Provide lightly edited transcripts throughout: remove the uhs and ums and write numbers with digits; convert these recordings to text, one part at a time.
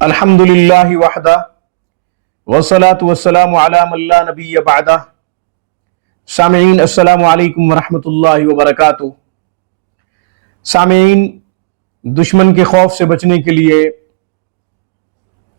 الحمدللہ وحدہ والصلاة والسلام علی من لا نبی بعدہ۔ سامعین السلام علیکم ورحمۃ اللہ وبرکاتہ۔ سامعین، دشمن کے خوف سے بچنے کے لیے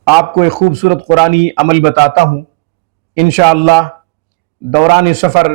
آپ کو ایک خوبصورت قرآنی عمل بتاتا ہوں۔ انشاءاللہ دوران سفر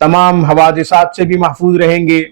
تمام حوادثات سے بھی محفوظ رہیں گے،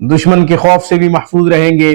دشمن کے خوف سے بھی محفوظ رہیں گے۔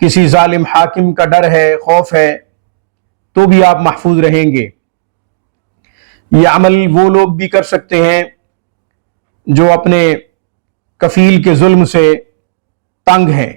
کسی ظالم حاکم کا ڈر ہے، خوف ہے، تو بھی آپ محفوظ رہیں گے۔ یہ عمل وہ لوگ بھی کر سکتے ہیں جو اپنے کفیل کے ظلم سے تنگ ہیں۔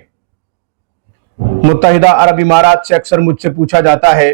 متحدہ عرب امارات سے اکثر مجھ سے پوچھا جاتا ہے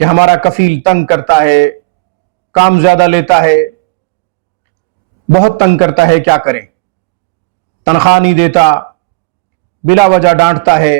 کہ ہمارا کفیل تنگ کرتا ہے، کام زیادہ لیتا ہے، بہت تنگ کرتا ہے، کیا کریں؟ تنخواہ نہیں دیتا، بلا وجہ ڈانٹتا ہے۔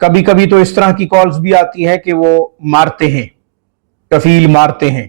کبھی کبھی تو اس طرح کی کالز بھی آتی ہیں کہ وہ مارتے ہیں، کفیل مارتے ہیں۔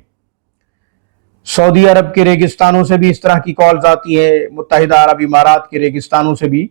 سعودی عرب کے ریگستانوں سے بھی اس طرح کی کالز آتی ہیں، متحدہ عرب امارات کے ریگستانوں سے بھی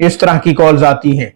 اس طرح کی کالز آتی ہیں۔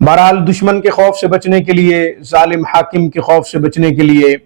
بہرحال دشمن کے خوف سے بچنے کے لیے، ظالم حاکم کے خوف سے بچنے کے لیے،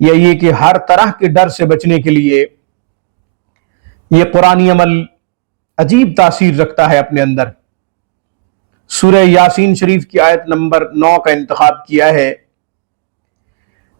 یا یہ کہ ہر طرح کے ڈر سے بچنے کے لیے، یہ قرآنی عمل عجیب تاثیر رکھتا ہے اپنے اندر۔ سورہ یاسین شریف کی آیت نمبر 9 کا انتخاب کیا ہے۔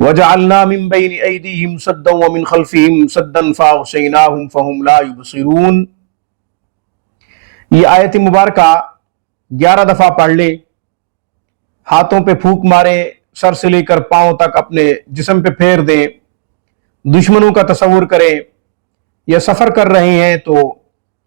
وَجَعَلْنَا مِن بَيْنِ أَيْدِيهِمْ سَدًّا وَمِنْ خَلْفِهِمْ سَدًّا فَأَغْشَيْنَاهُمْ فَهُمْ لَا يُبْصِرُونَ۔ یہ آیت مبارکہ 11 دفعہ پڑھ لیں، ہاتھوں پہ پھونک ماریں، سر سے لے کر پاؤں تک اپنے جسم پہ پھیر دیں، دشمنوں کا تصور کریں، یا سفر کر رہے ہیں تو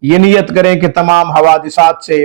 یہ نیت کریں کہ تمام حوادثات سے،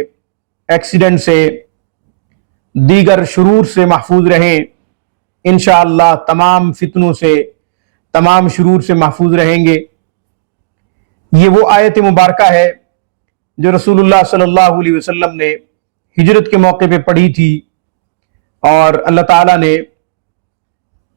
ایکسیڈنٹ سے، دیگر شرور سے محفوظ رہیں۔ انشاءاللہ تمام فتنوں سے، تمام شرور سے محفوظ رہیں گے۔ یہ وہ آیت مبارکہ ہے جو رسول اللہ صلی اللہ علیہ وسلم نے ہجرت کے موقع پہ پڑھی تھی، اور اللہ تعالیٰ نے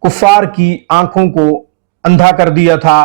کفار کی آنکھوں کو اندھا کر دیا تھا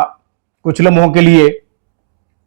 کچھ لمحوں کے لیے۔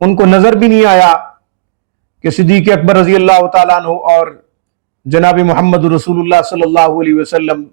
ان کو نظر بھی نہیں آیا کہ صدیق اکبر رضی اللہ تعالیٰ عنہ اور جناب محمد رسول اللہ صلی اللہ علیہ وسلم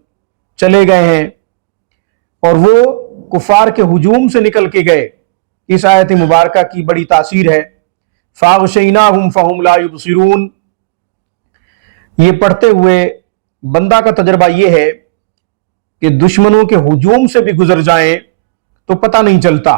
چلے گئے ہیں، اور وہ کفار کے ہجوم سے نکل کے گئے۔ اس آیت مبارکہ کی بڑی تاثیر ہے۔ فَأَغْشَيْنَاهُمْ فَهُمْ لَا يُبْصِرُونَ۔ یہ پڑھتے ہوئے بندہ کا تجربہ یہ ہے کہ دشمنوں کے ہجوم سے بھی گزر جائیں تو پتہ نہیں چلتا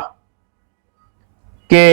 کہ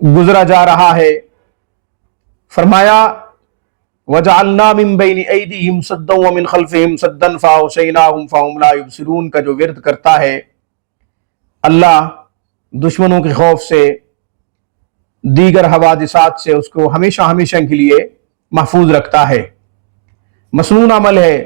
گزرا جا رہا ہے۔ فرمایا وَجَعَلْنَا مِن بَيْنِ أَيْدِيهِمْ سَدًّا وَمِنْ خَلْفِهِمْ سَدًّا فَأَغْشَيْنَاهُمْ فَهُمْ لَا يُبْصِرُونَ کا جو ورد کرتا ہے، اللہ دشمنوں کے خوف سے، دیگر حوادثات سے اس کو ہمیشہ ہمیشہ کے لیے محفوظ رکھتا ہے۔ مسنون عمل ہے۔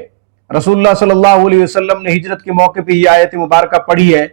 رسول اللہ صلی اللہ علیہ وسلم نے ہجرت کے موقع پہ یہ آیت مبارکہ پڑھی ہے،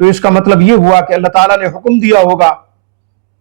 تو اس کا مطلب یہ ہوا کہ اللہ تعالیٰ نے حکم دیا ہوگا،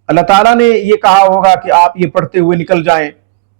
اللہ تعالیٰ نے یہ کہا ہوگا کہ آپ یہ پڑھتے ہوئے نکل جائیں،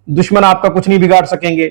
دشمن آپ کا کچھ نہیں بگاڑ سکیں گے۔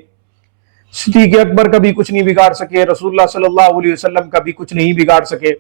صدیق اکبر کا بھی کچھ نہیں بگاڑ سکے، رسول اللہ صلی اللہ علیہ وسلم کا بھی کچھ نہیں بگاڑ سکے،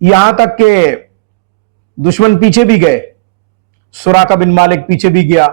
یہاں تک کہ دشمن پیچھے بھی گئے، سراقہ بن مالک پیچھے بھی گیا،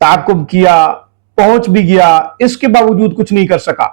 تعاقب کیا، پہنچ بھی گیا، اس کے باوجود کچھ نہیں کر سکا۔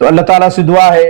تو اللہ تعالیٰ سے دعا ہے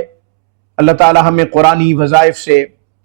اللہ تعالیٰ ہمیں قرآنی وظائف سے،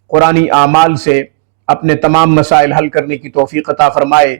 قرآنی اعمال سے اپنے تمام مسائل حل کرنے کی توفیق عطا فرمائے۔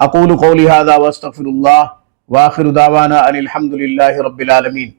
اقول قولی ھذا واستغفر اللہ، وآخر دعوانا ان الحمد للہ رب العالمین۔